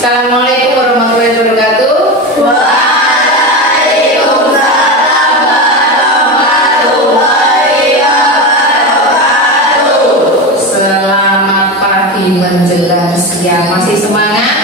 Assalamualaikum warahmatullahi wabarakatuh. Waalaikumsalam warahmatullahi wabarakatuh. Selamat pagi menjelang siang. Masih semangat?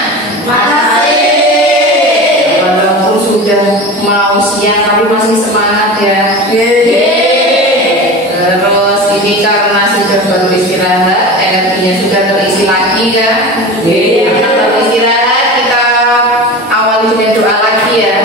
Masih. Walaupun sudah mau siang tapi masih semangat ya. Terus ini karena sudah baru istirahat, energinya sudah terisi lagi ya. Karena baru istirahat, kita awali dengan doa lagi ya.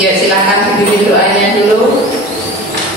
Ya silahkan bikin doanya dulu.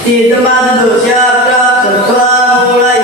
Di tempat duduk siap berdoa mulai.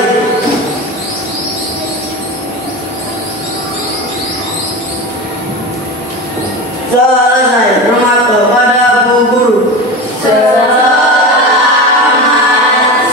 Selesai rumah kepada Bu Guru. Selamat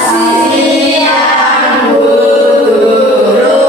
siang Bu Guru.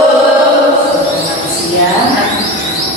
Siang.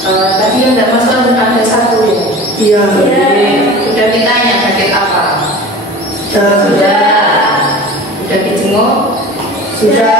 Tadi yang tidak masuk ada satu ya. Iya. Udah ditanya sakit apa? Sudah. Udah dijenguk? Sudah.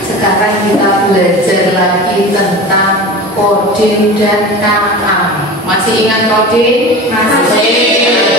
Sekarang kita belajar lagi tentang kodin dan KA. Masih ingat kodin? Masih.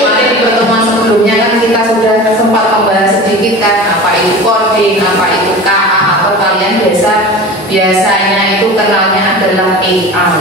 Kemarin di pertemuan sebelumnya kan kita sudah sempat membahas sedikit kan apa itu kodin, apa itu KA, atau kalian biasanya itu kenalnya adalah AI.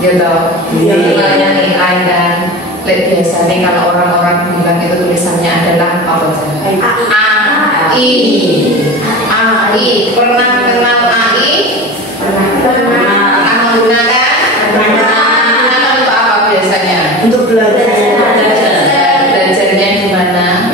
Gitu. Kenalnya AI dan biasanya kalau orang-orang bilang itu tulisannya adalah apa saja? AI. AI. Pernah kenal AI? Pernah menggunakan? Menggunakan untuk apa biasanya? Untuk belajar. Belajarnya gimana?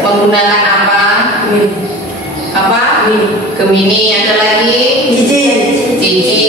Menggunakan apa? Apa? Gemini. Ada lagi? Cici.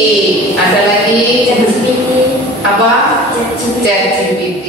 Ada lagi? Apa? ChatGPT.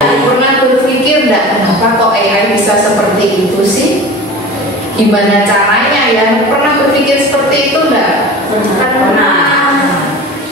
Pernah berpikir enggak kenapa kok AI bisa seperti itu sih? Gimana caranya ya? Pernah berpikir seperti itu enggak? Pernah.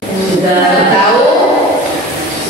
Sudah tahu?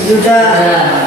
Sudah.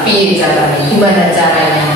Gimana caranya?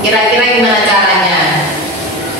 Kira-kira gimana caranya?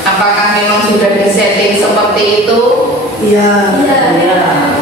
Apakah memang sudah disetting seperti itu? Iya.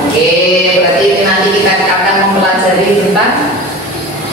Oke, berarti nanti kita akan mempelajari tentang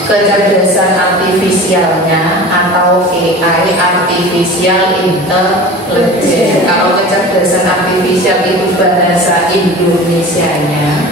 kecerdasan artifisialnya atau AI, artificial intelligence. Kalau kecerdasan artifisial itu bahasa Indonesianya.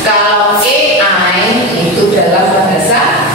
Kalau AI itu dalam bahasa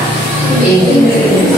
Inggris.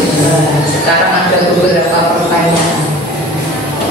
Sekarang ada beberapa pertanyaan.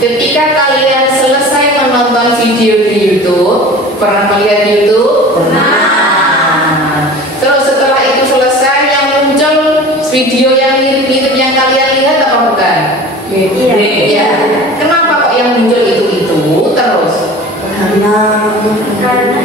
Ketika kalian selesai menonton video di YouTube, pernah melihat YouTube? Pernah. Terus setelah itu selesai, yang muncul video yang mirip-mirip yang kalian lihat apa bukan? Iya. Ya. Kenapa kok yang muncul itu terus? Karena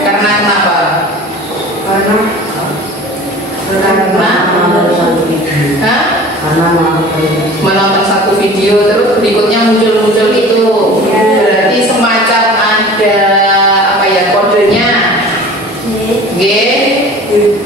Kenapa? Menonton satu video terus berikutnya muncul itu. Berarti semacam ada apa ya kodenya? G.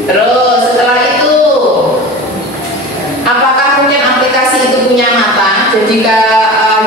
Terus setelah itu, apakah mungkin aplikasi itu punya mata? Jadi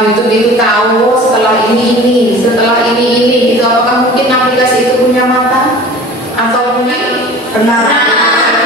YouTube itu tahu setelah ini, setelah ini, itu apakah mungkin aplikasi itu punya mata? Atau mungkin pernah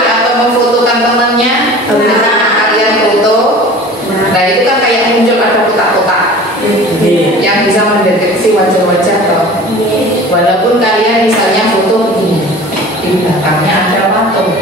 atau memfotokan temannya? Kalian foto. Nah itu kan kayak muncul ada kotak-kotak yang bisa mendeteksi wajah-wajah toh. Walaupun kalian misalnya foto begini, di belakangnya ada patung,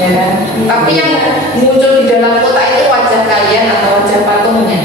ya kan? Tapi yang muncul di dalam kotak itu wajah kalian atau wajah patungnya?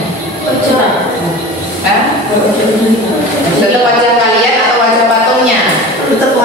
Tetap wajah kalian atau wajah patungnya? tetap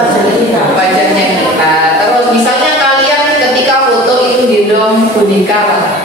Wajahnya kita. Terus misalnya kalian ketika foto itu gendong boneka lah,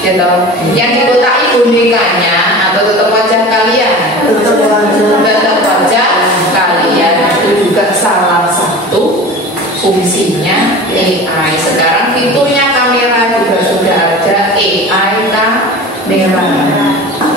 gitu. Yang dikotai bonekanya atau tetap wajah kalian? Tetap wajah kalian. Itu juga salah satu fungsinya AI. Sekarang fiturnya kamera juga sudah ada AI kamera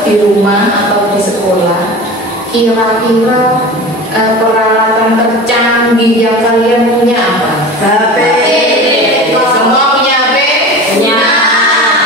di rumah atau di sekolah. Kira-kira peralatan tercanggih yang kalian punya apa? HP. Semua punya HP? Punya.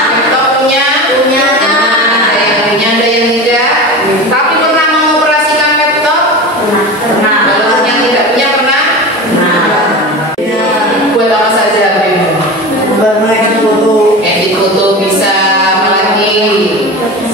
Laptop punya? Punya. Ada yang punya, ada yang tidak. Tapi pernah mengoperasikan laptop?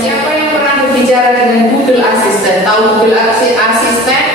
Siapa yang pernah berbicara dengan Google Assistant? Tahu Google Assistant?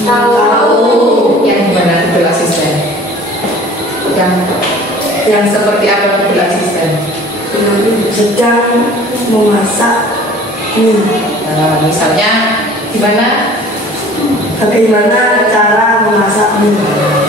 Tahu. Yang gimana Google Assistant? Yang seperti apa Google Assistant? Sedang memasak mie. Misalnya gimana? Bagaimana cara memasak mie?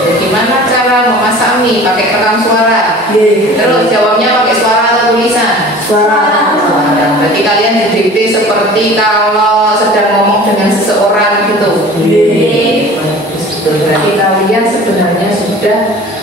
Bagaimana cara memasak mie? Pakai rekam suara. Terus jawabnya pakai suara atau tulisan? Suara. Berarti kalian didikte seperti kalau sedang ngomong dengan seseorang gitu. Berarti kalian sebenarnya sudah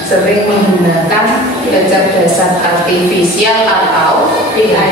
sering menggunakan kecerdasan artifisial atau AI.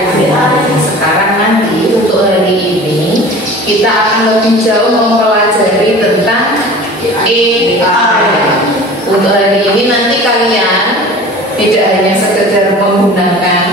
Sekarang nanti untuk hari ini kita akan lebih jauh mempelajari tentang AI. Untuk hari ini nanti kalian tidak hanya sekedar menggunakan,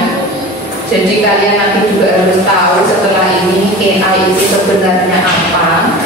jadi kalian nanti juga harus tahu setelah ini AI itu sebenarnya apa.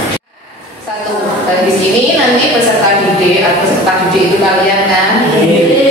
Satu, dari sini nanti peserta didik atau peserta didik itu kalian kan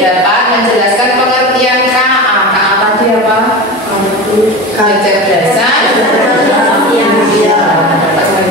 dapat menjelaskan pengertian KA. KA tadi apa? Kecerdasan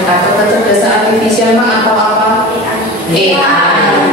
atau kecerdasan artifisial atau apa? AI.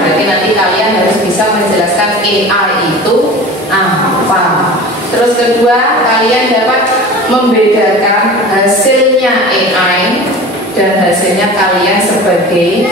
Berarti nanti kalian harus bisa menjelaskan AI itu apa. Terus kedua, kalian dapat membedakan hasilnya AI dan hasilnya kalian sebagai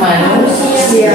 manusia.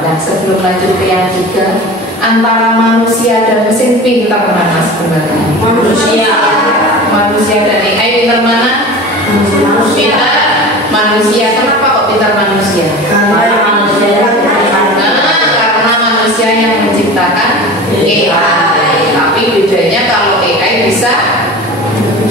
Nah, sebelum lanjut ke yang tiga, antara manusia dan mesin pintar mana sebenarnya? Manusia dan AI pintar mana? Pintar manusia. Kenapa kok pintar manusia? Karena manusia yang menciptakan AI. Tapi bedanya kalau AI bisa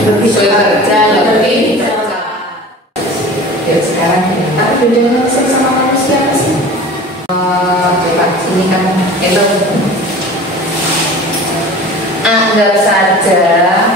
bekerja lebih cepat. Ya sekarang apa bedanya mesin sama manusia sih? Coba sini kan itu. Anggap saja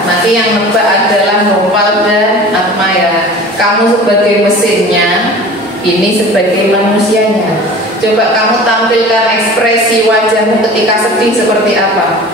nanti yang nebak adalah Nopal dan Atma ya. Kamu sebagai mesinnya, ini sebagai manusianya. Coba kamu tampilkan ekspresi wajahmu ketika sedih seperti apa?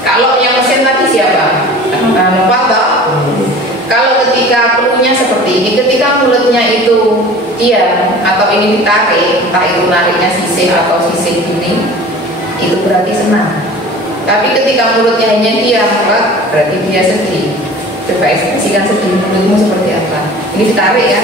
Kalau yang mesin tadi siapa? Nopal toh? Kalau ketika perutnya seperti ini, ketika mulutnya itu diam atau ini ditarik, entah itu nariknya sisih atau sisih ini, itu berarti senang. Tapi ketika mulutnya hanya diam, berarti dia sedih. Coba ekspresikan sedih mulutmu seperti apa? Ini ditarik ya.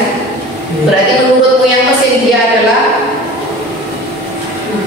Berarti menurutmu yang mesin dia adalah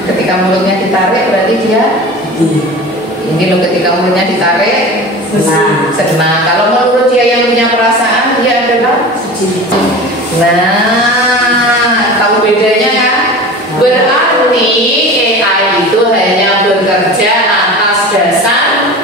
ketika mulutnya ditarik berarti dia ini loh, ketika mulutnya ditarik senang. Kalau menurut dia yang punya perasaan dia adalah nah, tahu bedanya kan? Berarti AI itu hanya bekerja atas dasar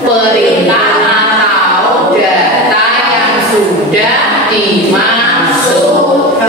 perintah atau data yang sudah dimasukkan.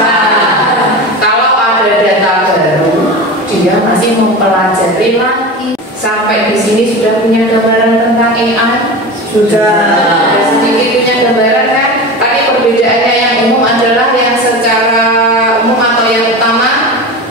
Kalau ada data baru, dia masih mempelajari lagi. Sampai di sini sudah punya gambaran tentang AI? Sudah. Sedikit punya gambaran kan? Tadi perbedaannya yang umum adalah yang secara umum atau yang utama.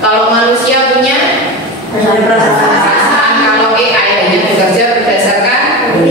Kalau manusia punya perasaan, kalau AI hanya bekerja berdasarkan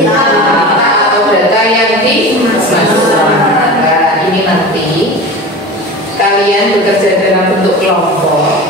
data atau data yang dimasukkan. Nah, ini nanti kalian bekerja dalam bentuk kelompok,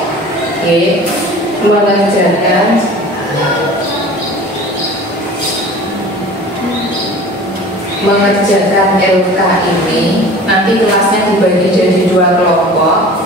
mengerjakan LK ini. Nanti kelasnya dibagi jadi 2 kelompok.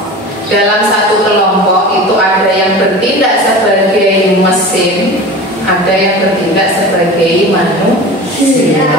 Dalam satu kelompok itu ada yang bertindak sebagai mesin, ada yang bertindak sebagai manusia.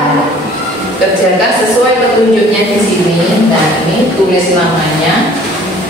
Kerjakan sesuai petunjuknya di sini. Nah, ini tulis namanya,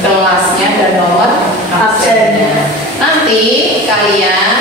kelasnya dan nomor absennya. Nanti kalian,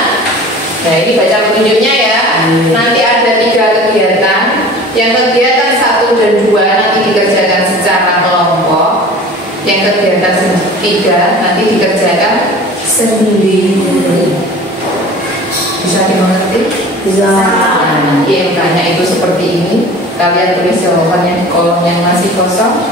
nah ini baca petunjuknya ya. Nanti ada 3 kegiatan. Yang kegiatan 1 dan 2 nanti dikerjakan secara kelompok. Yang kegiatan 3 nanti dikerjakan sendiri. Bisa dimengerti? Bisa. Yang tanya itu seperti ini. Kalian tulis jawabannya di kolom yang masih kosong.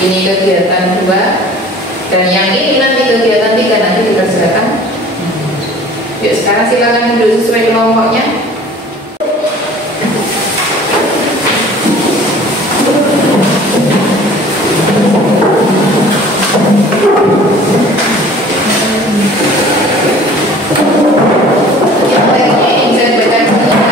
Ini kegiatan 2. Dan yang ini nanti kegiatan 3 nanti dikerjakan. Yuk sekarang silakan duduk sesuai kelompoknya.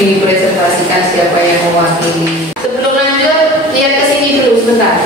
dipresentasikan siapa yang mewakili. Sebelum lanjut, lihat ke sini dulu sebentar.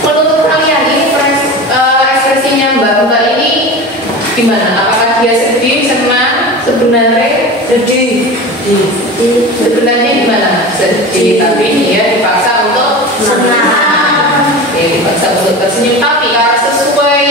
Menurut kalian ini ekspresinya Mbak ini gimana? Apakah dia sedih, senang, sebenarnya Sedih. sebenarnya gimana? Sedih, tapi dia dipaksa untuk senang. Oke, dipaksa untuk tersenyum. Tapi kalau sesuai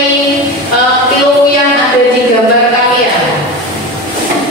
clue yang ada di gambar kalian,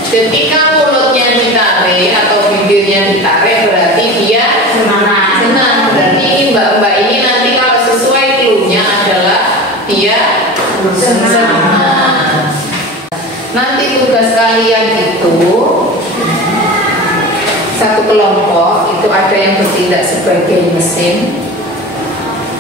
ketika mulutnya ditarik atau bibirnya ditarik berarti dia senang. Berarti mbak-mbak ini nanti kalau sesuai clue-nya adalah dia senang. Nanti tugas kalian itu satu kelompok itu ada yang bertindak sebagai mesin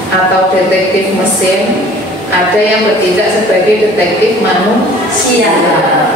atau detektif mesin, ada yang bertindak sebagai detektif manusia.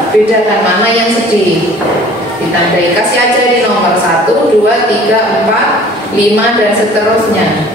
Bedakan mana yang sedih. Ditandai, kasih aja di nomor 1, 2, 3, 4, 5 dan seterusnya.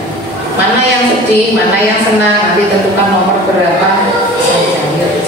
Mana yang sedih, mana yang senang, nanti tentukan nomor berapa.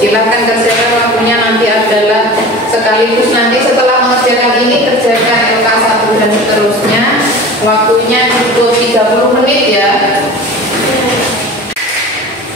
Silahkan kerjakan, waktunya nanti adalah sekaligus nanti setelah mengerjakan ini kerjakan LK1 dan seterusnya. Waktunya cukup 30 menit ya.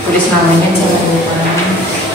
Tulis namanya jangan lupa.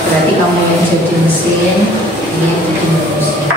Berarti kamu yang jadi mesin, ini yang jadi mesin.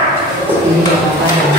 Ini apa ya?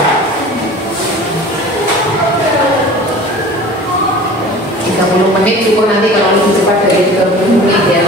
30 menit cukup, nanti kalau lebih cepat dari 30 menit ya.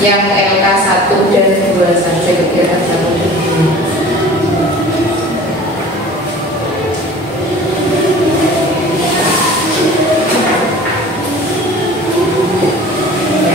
Yang LK1 dan 2 saja kira-kira 1 menit.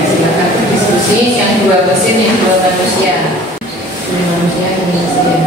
Silakan berdiskusi, yang 2 mesin, yang 2 manusia. Ini manusia, ini mesin.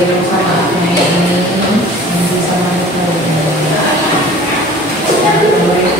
Belum sama ini sama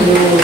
dulu.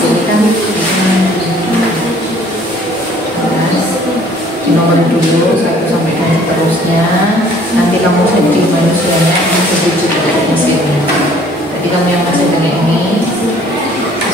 Sini kan di nomor dulu 1 sampai 6 seterusnya. Nanti kamu jadi manusianya, jadi juga mesinnya. Jadi kamu yang masih dengan ini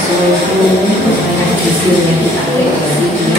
sesuai dulu dengan hasilnya ditarik dari ini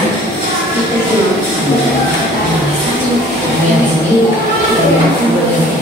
yang ini dan yang kedua ini.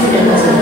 Sudah masuk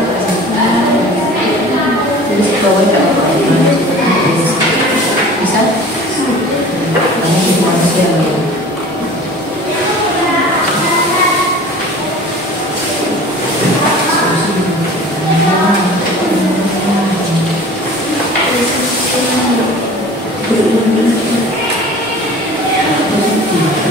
jadi bawah tidak apa-apa bisa hanya di manusia ini.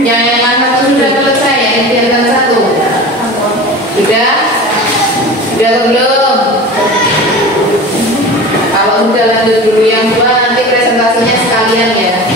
Yang satu sudah selesai, yang biarkan 1 sudah atau belum? Kalau sudah lanjut dulu yang 2, nanti presentasinya sekalian ya.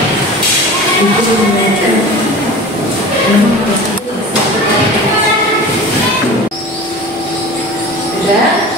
Sudah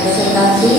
presentasi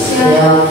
siap.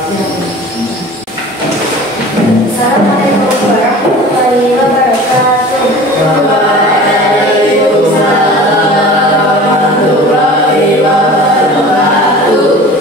Assalamualaikum warahmatullahi wabarakatuh. Waalaikumsalam warahmatullahi wabarakatuh.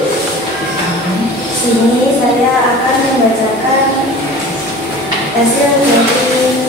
Sini saya akan membacakan hasil dari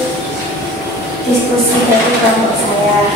diskusi dari kelompok saya.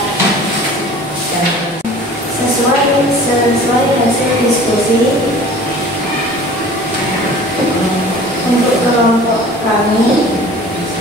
kami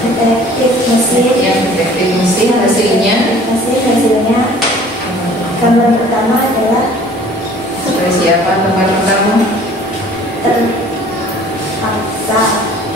detektif mesin. Yang detektif mesin hasilnya Gambar pertama adalah seperti apa? Gambar pertama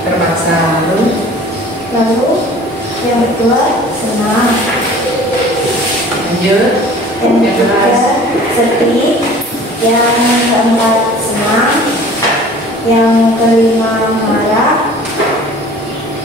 terpaksa. lalu yang kedua senang, Lanjut. yang ketiga sedih, yang keempat senang, yang kelima marah,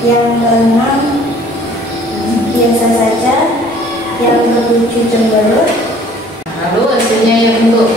yang keenam biasa saja, yang ketujuh cemberut. Lalu hasilnya yang untuk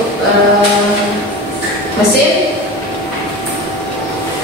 mesin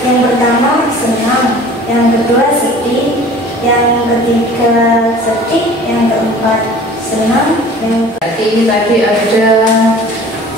Yang pertama senang, yang kedua sedih, yang ketiga sedih, yang keempat senang, yang berarti ini tadi ada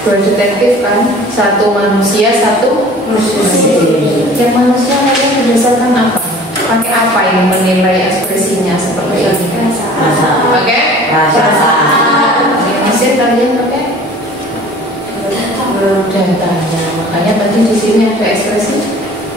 dua detektif kan, satu manusia, satu mesin. Yang manusia nanti berdasarkan apa? Pakai apa ini menilai ekspresinya seperti ini? Pakai Yang mesin kalian pakai datanya. Makanya tadi di sini ada ekspresi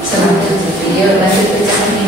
senang. Jadi lanjut ke ini.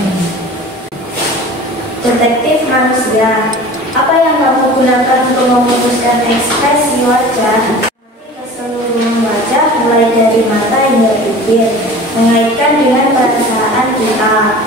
detektif manusia. Apa yang kamu gunakan untuk memutuskan ekspresi wajah? Keseluruhan wajah mulai dari mata hingga bibir, mengaitkan dengan perasaan kita.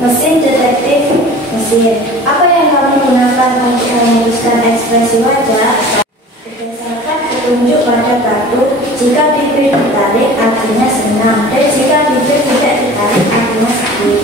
Mesin detektif mesin. Apa yang kamu gunakan untuk memutuskan ekspresi wajah? Berdasarkan petunjuk pada batu, jika bibir ditarik artinya senang, dan jika bibir tidak ditarik artinya sedih.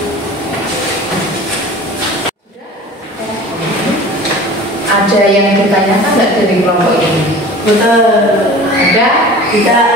Ada yang ditanyakan nggak dari kelompok ini? Betul. Ada? Tidak.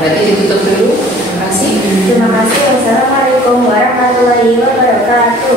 Berarti ditutup dulu. Terima kasih. Terima kasih. Wassalamualaikum warahmatullahi wabarakatuh.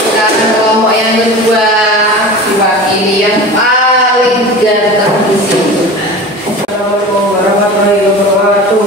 Sekarang kelompok yang kedua diwakili yang paling ganteng di sini. Assalamualaikum warahmatullahi wabarakatuh.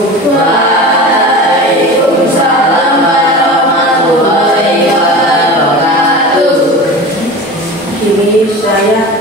Kini saya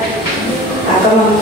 akan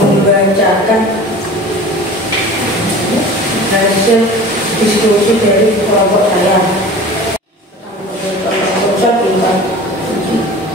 membacakan hasil diskusi dari kelompok saya.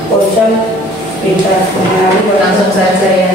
Ponsel pintar mengenali Langsung saja ya.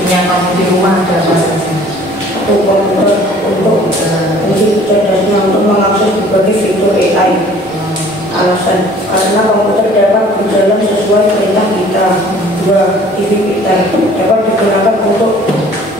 Punya kamu di rumah ada apa saja? satu komputer untuk fungsi cerdasnya untuk mengakses berbagai fitur AI. Alasan karena komputer dapat berjalan sesuai perintah kita. 2. TV pintar dapat digunakan untuk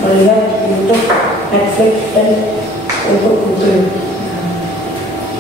melihat YouTube, Netflix, dan untuk Google.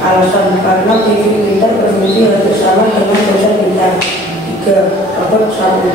Alasan karena TV pintar berfungsi hampir sama dengan ponsel pintar. 3. Robot sapu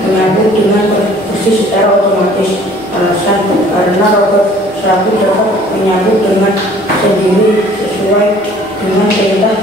menyambung dengan bersih secara otomatis. Alasan karena robot sapu dapat menyambung dengan sendiri sesuai dengan perintah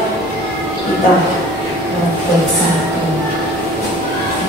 kita. Robot sapu.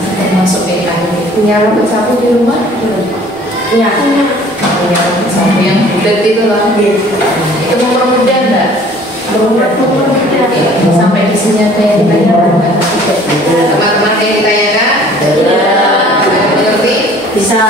Termasuk AI. Punya robot sapu di rumah? Ya. Punya robot sapu yang bulat itu kan? Itu mempermudah enggak? Mempermudah. Sampai di sini ada yang ditanyakan enggak? Teman-teman ada yang ditanyakan? Mengerti? Bisa.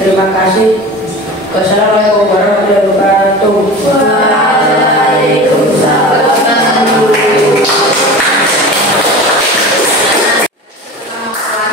Terima kasih. Wassalamualaikum warahmatullahi wabarakatuh.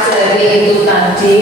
Pelajari itu tadi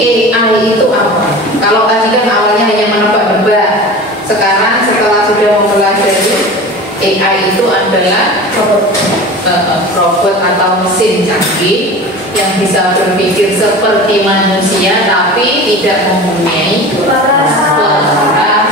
AI itu apa? Kalau tadi kan awalnya hanya menebak-nebak. Sekarang setelah sudah mempelajari AI itu adalah robot atau mesin canggih yang bisa berpikir seperti manusia tapi tidak mempunyai perasaan,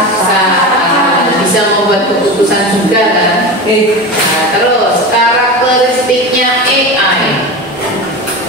bisa membuat keputusan juga kan. Nah, terus karakteristiknya AI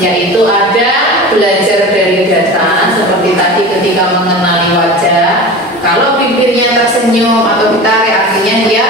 yaitu ada belajar dari data seperti tadi ketika mengenali wajah. Kalau bibirnya tersenyum atau ditarik artinya dia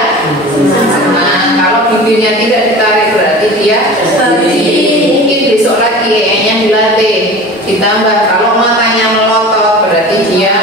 senang. Kalau bibirnya tidak ditarik berarti dia sedih. Mungkin besok lagi AI-nya dilatih. Ditambah kalau matanya melotot berarti dia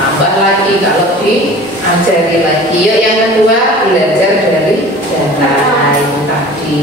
tambah lagi kalau diajari lagi. Yang kedua belajar dari data itu tadi.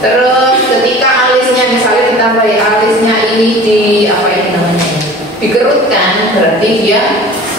Terus ketika alisnya misalnya ditambah alisnya ini di apa ini namanya, dikerutkan, berarti dia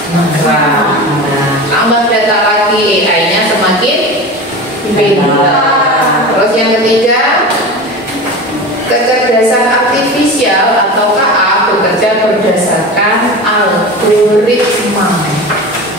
mangkrak. Nah, tambah data lagi, AI-nya semakin pintar. Terus yang ketiga, kecerdasan artifisial atau KA bekerja berdasarkan algoritma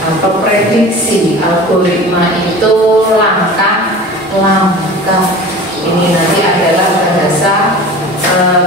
atau prediksi. Algoritma itu langkah-langkah. Ini nanti adalah bahasa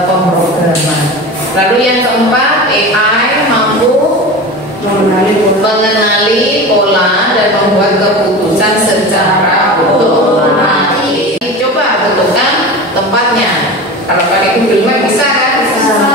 pemrograman. Lalu yang keempat, AI mampu mengenali pola dan membuat keputusan secara otomatis. Coba bentukkan tempatnya. Kalau pakai Google Map bisa kan?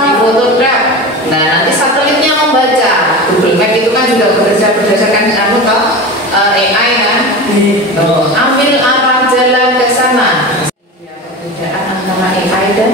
Di Photograph. Nah, nanti satelitnya membaca. Google Map itu kan juga bekerja berdasarkan AI kan? Ambil arah jalan ke sana. Perbedaan antara AI dan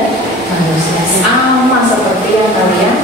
manusia sama seperti yang kalian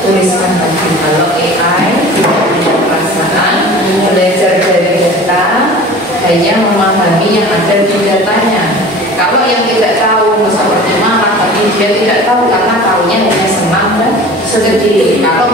tuliskan tadi. Kalau AI punya perasaan, belajar dari data, hanya memahami yang ada di datanya. Kalau yang tidak tahu seperti marah, tapi dia tidak tahu karena tahunya hanya senang dan sedih. Kalau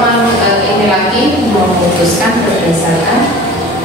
ini lagi memutuskan berdasarkan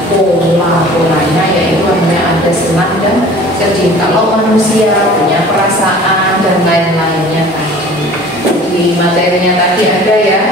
polanya, yaitu hanya ada senang dan sedih. Kalau manusia punya perasaan dan lain-lainnya tadi. Di materinya tadi ada ya.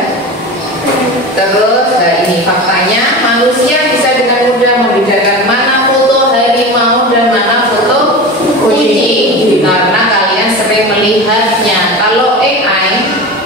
Terus ini faktanya, manusia bisa dengan mudah membedakan mana foto harimau dan mana foto kucing karena kalian sering melihatnya. Kalau AI,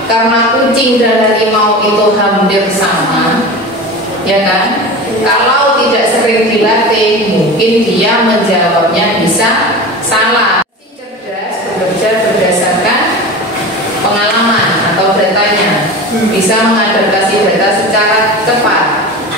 karena kucing dan harimau itu hampir sama, ya kan? Kalau tidak sering dilatih, mungkin dia menjawabnya bisa salah. Cerdas bekerja berdasarkan pengalaman atau datanya, bisa mengadaptasi data secara cepat,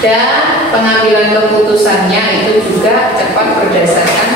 dan pengambilan keputusannya itu juga cepat berdasarkan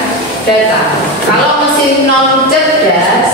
data. Kalau mesin non cerdas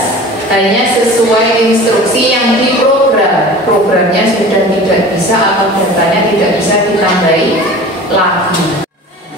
hanya sesuai instruksi yang diprogram, programnya sudah tidak bisa atau datanya tidak bisa ditambahi lagi.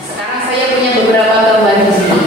Sekarang saya punya beberapa gambar di sini.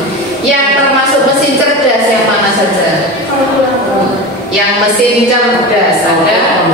Yang termasuk mesin cerdas yang mana saja? Yang mesin cerdas ada.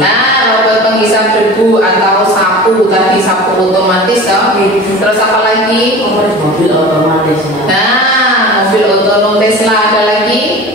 Nah, robot penghisap debu atau sapu, tadi sapu otomatis toh. Terus apa lagi? Mobil otomatis. Nah, mobil otonom Tesla. Ada lagi?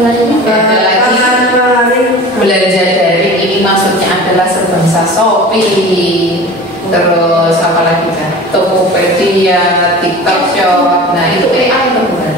Ada lagi belanja daring, ini maksudnya adalah sebangsa Shopee. Terus apa lagi kan? Tokopedia, TikTok Shop. Nah, itu AI atau bukan?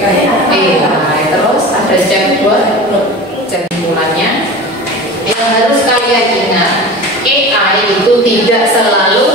AI. Terus ada chatbot. Kesimpulannya yang harus kalian ingat, AI itu tidak selalu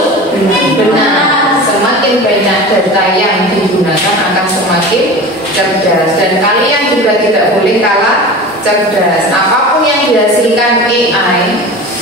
benar. Semakin banyak data yang digunakan akan semakin cerdas, dan kalian juga tidak boleh kalah cerdas. Apapun yang dihasilkan AI,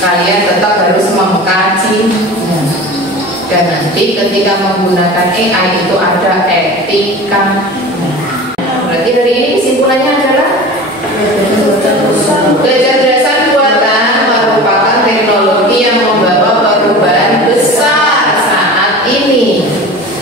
kalian tetap harus mengkajinya. Dan nanti ketika menggunakan AI itu ada etika. Berarti dari ini kesimpulannya adalah kecerdasan buatan merupakan teknologi yang membawa perubahan besar saat ini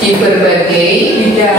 di berbagai bidang.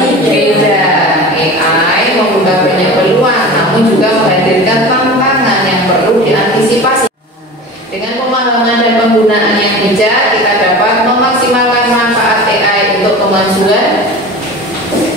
AI membuka banyak peluang, namun juga menghadirkan tantangan yang perlu diantisipasi. Dengan pemahaman dan penggunaan yang bijak, kita dapat memaksimalkan manfaat AI untuk kemajuan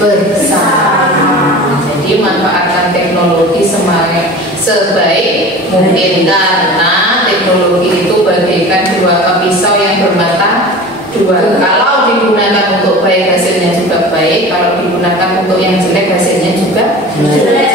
bersama. Jadi manfaatkan teknologi sebaik mungkin, karena teknologi itu bagaikan dua pisau yang bermata dua. Kalau digunakan untuk baik, hasilnya juga baik. Kalau digunakan untuk yang jelek, hasilnya juga jelek.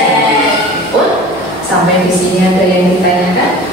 Oh, sampai di sini ada yang ditanyakan?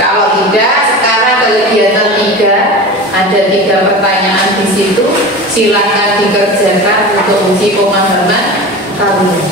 Kalau tidak, sekarang kegiatan 3 ada 3 pertanyaan di situ. Silakan dikerjakan untuk uji pemahaman kalian.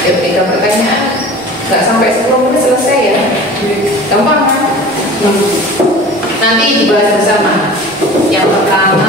3 pertanyaan, nggak sampai 10 menit selesai ya. Gampang kan? Nanti dibahas bersama. Yang pertama,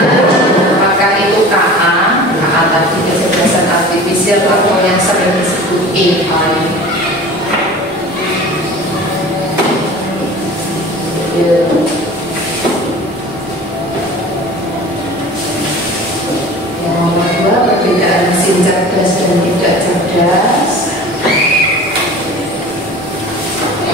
apakah itu KA tadi, kecerdasan artifisial, atau yang sering disebut AI. mesin cerdas dan tidak cerdas.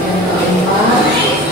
Yang keempat,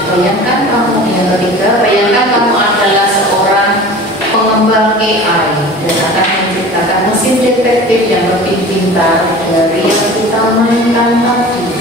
bayangkan kamu. Yang ketiga, bayangkan kamu adalah seorang pengembang AI dan akan menciptakan mesin detektif yang lebih pintar dari yang kita mainkan tadi.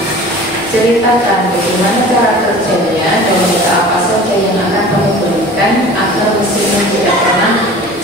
Ceritakan bagaimana cara kerjanya dan data apa saja yang akan kamu berikan agar mesinnya tidak pernah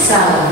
salah.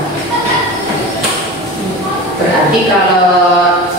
Berarti kalau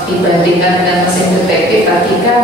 dibandingkan dengan mesin detektif tadi kan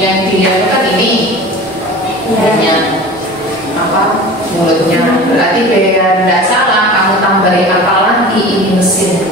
yang dilihat kan ini hanya apa mulutnya. Berarti biar tidak salah kamu tambahin apa lagi ini mesin.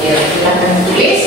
Ya, silakan tulis.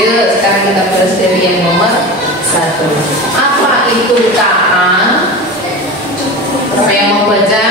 Yuk, sekarang kita bahas dari yang nomor 1. Apa itu KA? Siapa yang mau baca?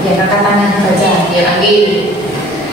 Ya, kakak tangan baca. Ya, lagi.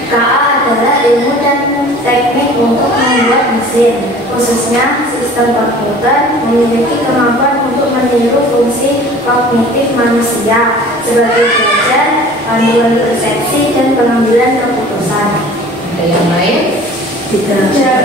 KA adalah ilmu dan teknik untuk membuat mesin, khususnya sistem komputer, memiliki kemampuan untuk meniru fungsi kognitif manusia sebagai belajar, panduan persepsi, dan pengambilan keputusan. Ada yang lain? Tidak.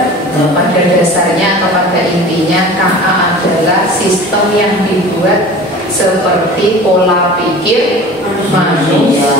Pada dasarnya atau pada intinya KA adalah sistem yang dibuat seperti pola pikir manusia,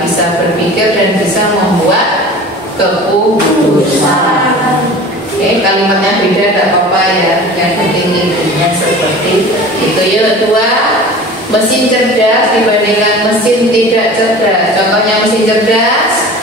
bisa berpikir dan bisa membuat keputusan. Oke, kalimatnya beda tidak apa-apa ya, yang penting intinya seperti itu. Ya, 2. Mesin cerdas dibandingkan mesin tidak cerdas. Contohnya mesin cerdas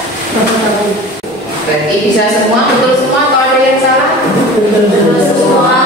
berarti bisa semua, betul semua. Kalau ada yang salah, betul semua.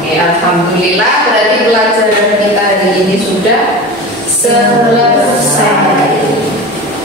Oke, alhamdulillah berarti pelajaran kita hari ini sudah selesai.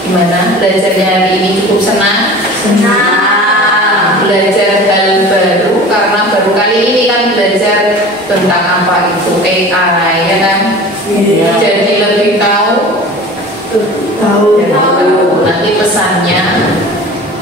Gimana belajarnya hari ini? Cukup senang? Senang. Belajar hal baru karena baru kali ini kan belajar tentang apa itu AI ya kan? Jadi lebih tahu. Nanti pesannya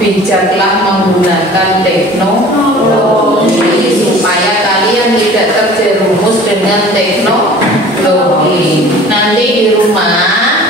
bijaklah menggunakan teknologi supaya kalian tidak terjerumus dengan teknologi. Nanti di rumah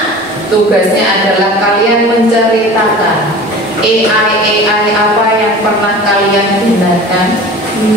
tugasnya adalah kalian menceritakan AI apa yang pernah kalian gunakan,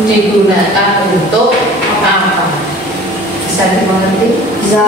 digunakan untuk apa. Bisa dimengerti? Bisa.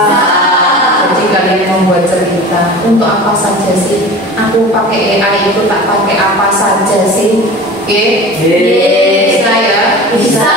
Jadi kalian membuat cerita untuk apa saja sih? Aku pakai AI itu tak pakai apa saja sih? Oke? Bisa ya? Bisa.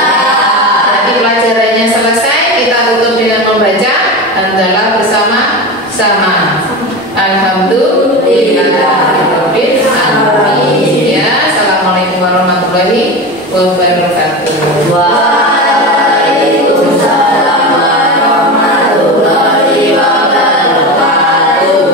Jadi pelajarannya selesai. Kita tutup dengan membaca. Adalah bersama-sama.